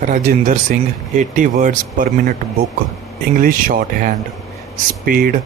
Rajinder Singh 80 words per minute book, English shorthand, speed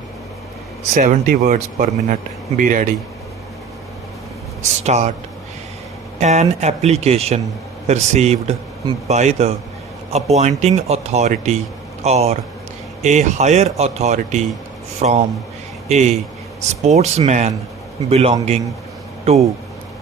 70 words per minute. Be ready. Start. An application received by the appointing authority or a higher authority from a sportsman belonging to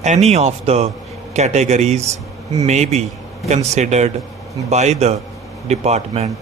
any of the categories may be considered by the department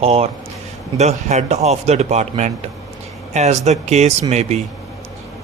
or the head of the department, as the case may be,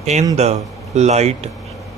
in the light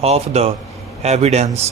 of the evidence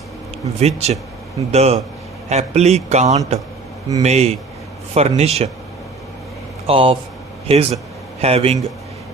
which the applicant may furnish of his having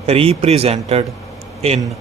represented in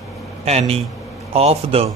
any of the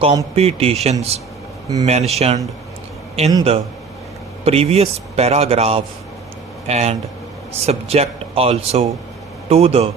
competitions mentioned in the previous paragraph, and subject also to the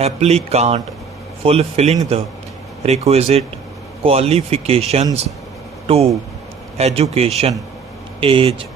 applicant fulfilling the requisite qualifications to education, age,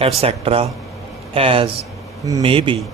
etc., as may be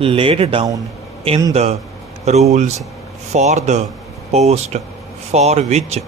laid down in the rules for the post for which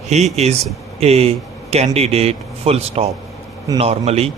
he is a candidate. Full stop. Normally,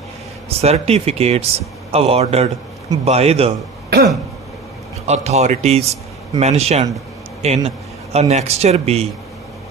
certificates awarded by the authorities mentioned in Annexure B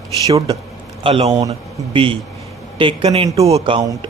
should alone be taken into account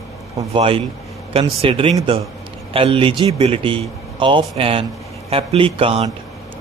while considering the eligibility of an applicant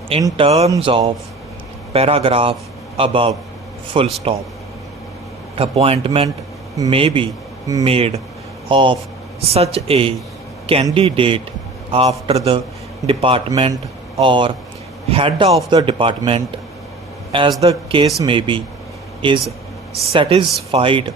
in terms of paragraph above. Full stop. Appointment may be made of such a candidate after the department or head of the department, as the case may be, is satisfied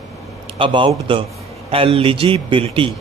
about the eligibility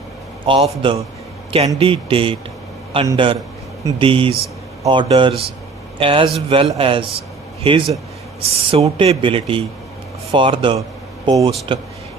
of the candidate under these orders, as well as his suitability for the post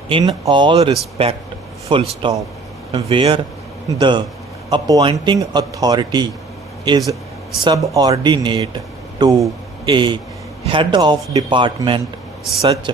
in all respect. Full stop. Where the appointing authority is subordinate to a head of department, such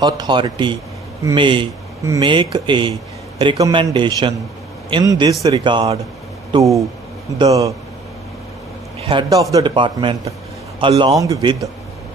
authority may make a recommendation in this regard to the head of the department, along with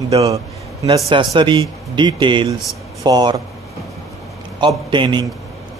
the necessary details for obtaining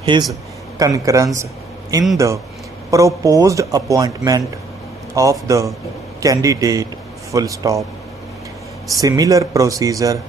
his concurrence in the proposed appointment of the candidate. Full stop. Similar procedure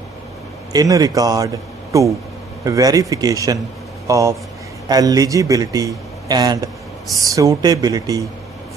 in regard to verification of eligibility and suitability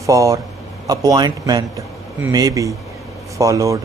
for appointment may be followed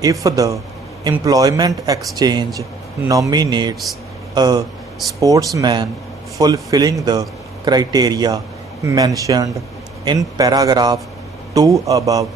if the employment exchange nominates a sportsman fulfilling the criteria mentioned in paragraph 2 above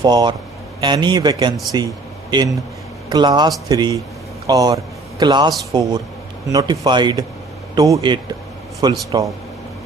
for any vacancy in class 3 or class 4 notified to it. Full stop.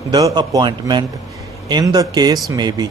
The appointment in the case may be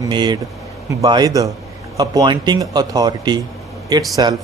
made by the appointing authority itself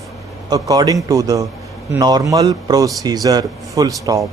according to the normal procedure. Full stop.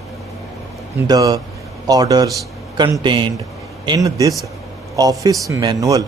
The orders contained in this office manual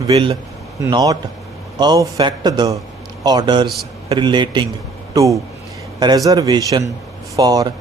will not affect the orders relating to reservation for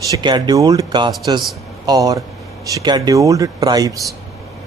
scheduled castes or scheduled tribes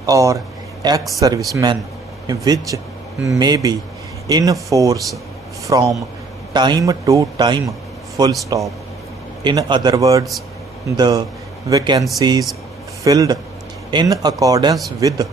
or ex-servicemen, which may be in force from time to time. Full stop. In other words, the vacancies filled in accordance with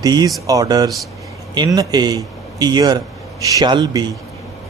these orders in a year shall be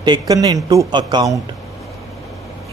taken into account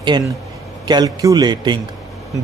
in calculating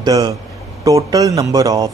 the total number of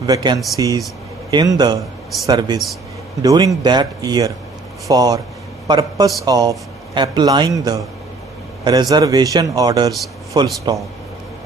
vacancies in the service during that year for purpose of applying the reservation orders. Full stop.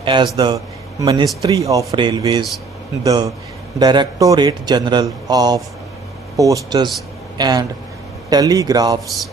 As the Ministry of Railways, the Directorate General of Postes and Telegraphs,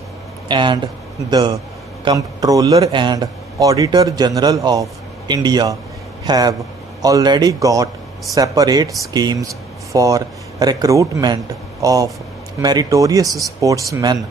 and the Comptroller and Auditor General of India have already got separate schemes for recruitment of meritorious sportsmen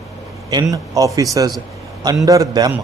in offices under them.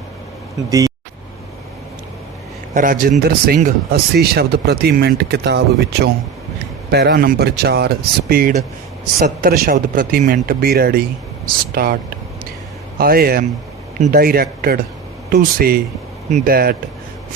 The Rajinder Singh 80 ਸ਼ਬਦ ਪ੍ਰਤੀ minute ਕਿਤਾਬ ਵਿੱਚੋਂ ਪੈਰਾ number 4 speed 70 ਸ਼ਬਦ ਪ੍ਰਤੀ minute B ready start I am directed to say that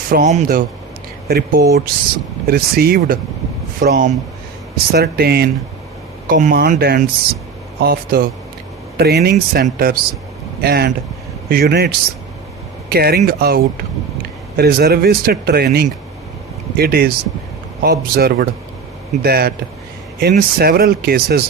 from the reports received from certain commandants of the training centers and units carrying out reservist training, it is observed that in several cases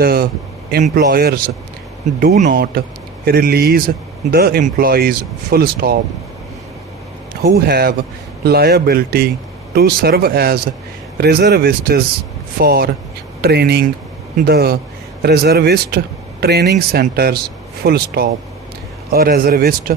the employers do not release the employees full stop who have liability to serve as reservists for training the reservist training centers full stop. A reservist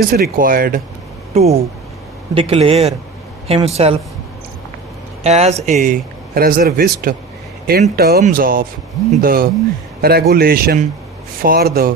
is required to declare himself as a reservist in terms of the regulation for the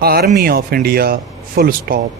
Army of India full stop.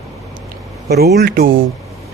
Rule 2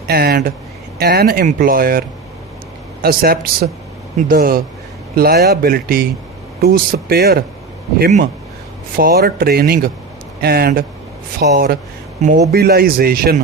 and an employer accepts the liability to spare him for training and for mobilization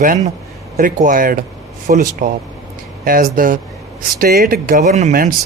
when required full stop. As the state governments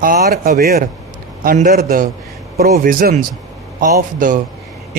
are aware under the provisions of the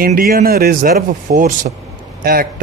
Indian Reserve Force Act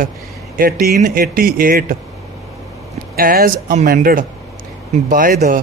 1888 as amended by the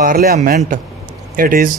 Parliament, it is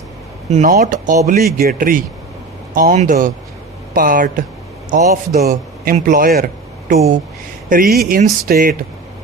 not obligatory on the part of the employer to reinstate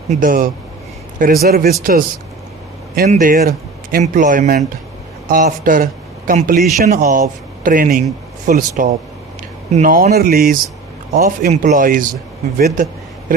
the reservists in their employment after completion of training full stop. Non-release of employees with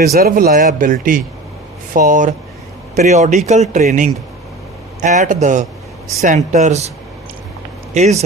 reserve liability for periodical training at the centers is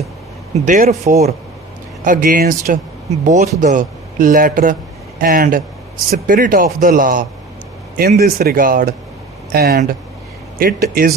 therefore against both the letter and spirit of the law in this regard, and it is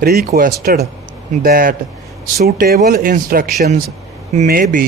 requested that suitable instructions may be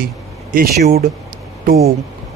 issued to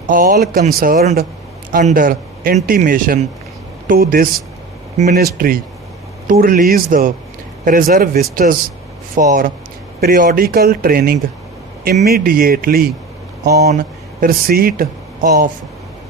all concerned under intimation to this ministry to release the reservists for periodical training immediately on receipt of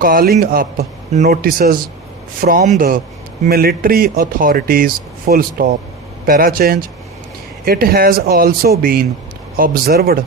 calling up notices from the military authorities full stop. Para change. It has also been observed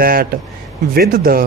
that with the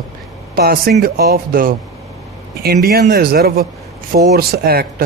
passing of the Indian Reserve Force Act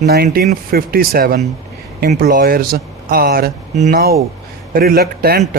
1957, employers are now reluctant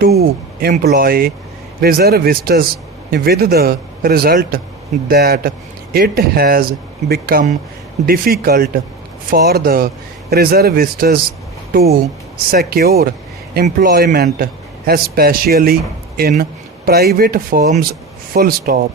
to employ reservists, with the result that it has become difficult for the reservists to secure employment, especially in private firms full stop.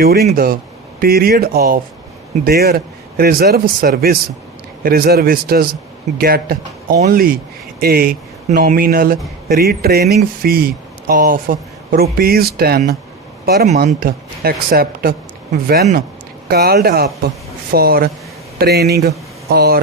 During the period of their reserve service, reservists get only a nominal retraining fee of ₹10 per month, except when called up for training or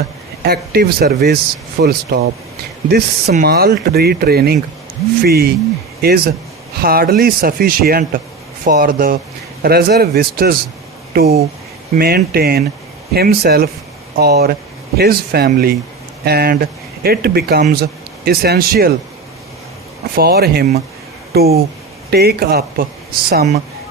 active service full stop. This small retraining fee is hardly sufficient for the reservists to maintain himself or his family, and it becomes essential for him to take up some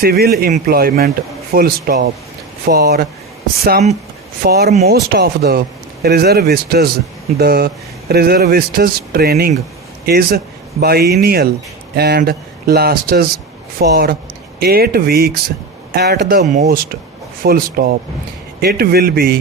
civil employment full stop. For most of the reservists, the reservists training is biennial and lasts for 8 weeks at the most, full stop. It will be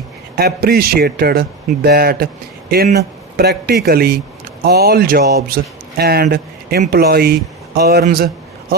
appreciated that in practically all jobs and employee earns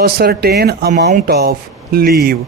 a certain amount of leave,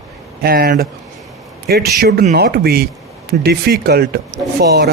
and it should not be difficult for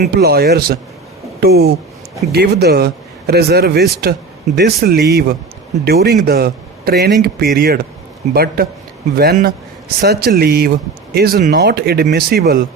employers to give the reservist this leave during the training period. But when such leave is not admissible,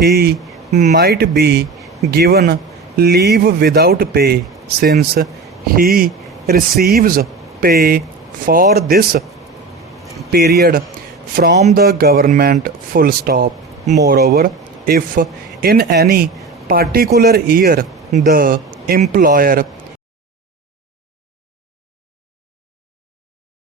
he might be given leave without pay, since he receives pay for this period from the government, full stop. Moreover, if in any particular year the employer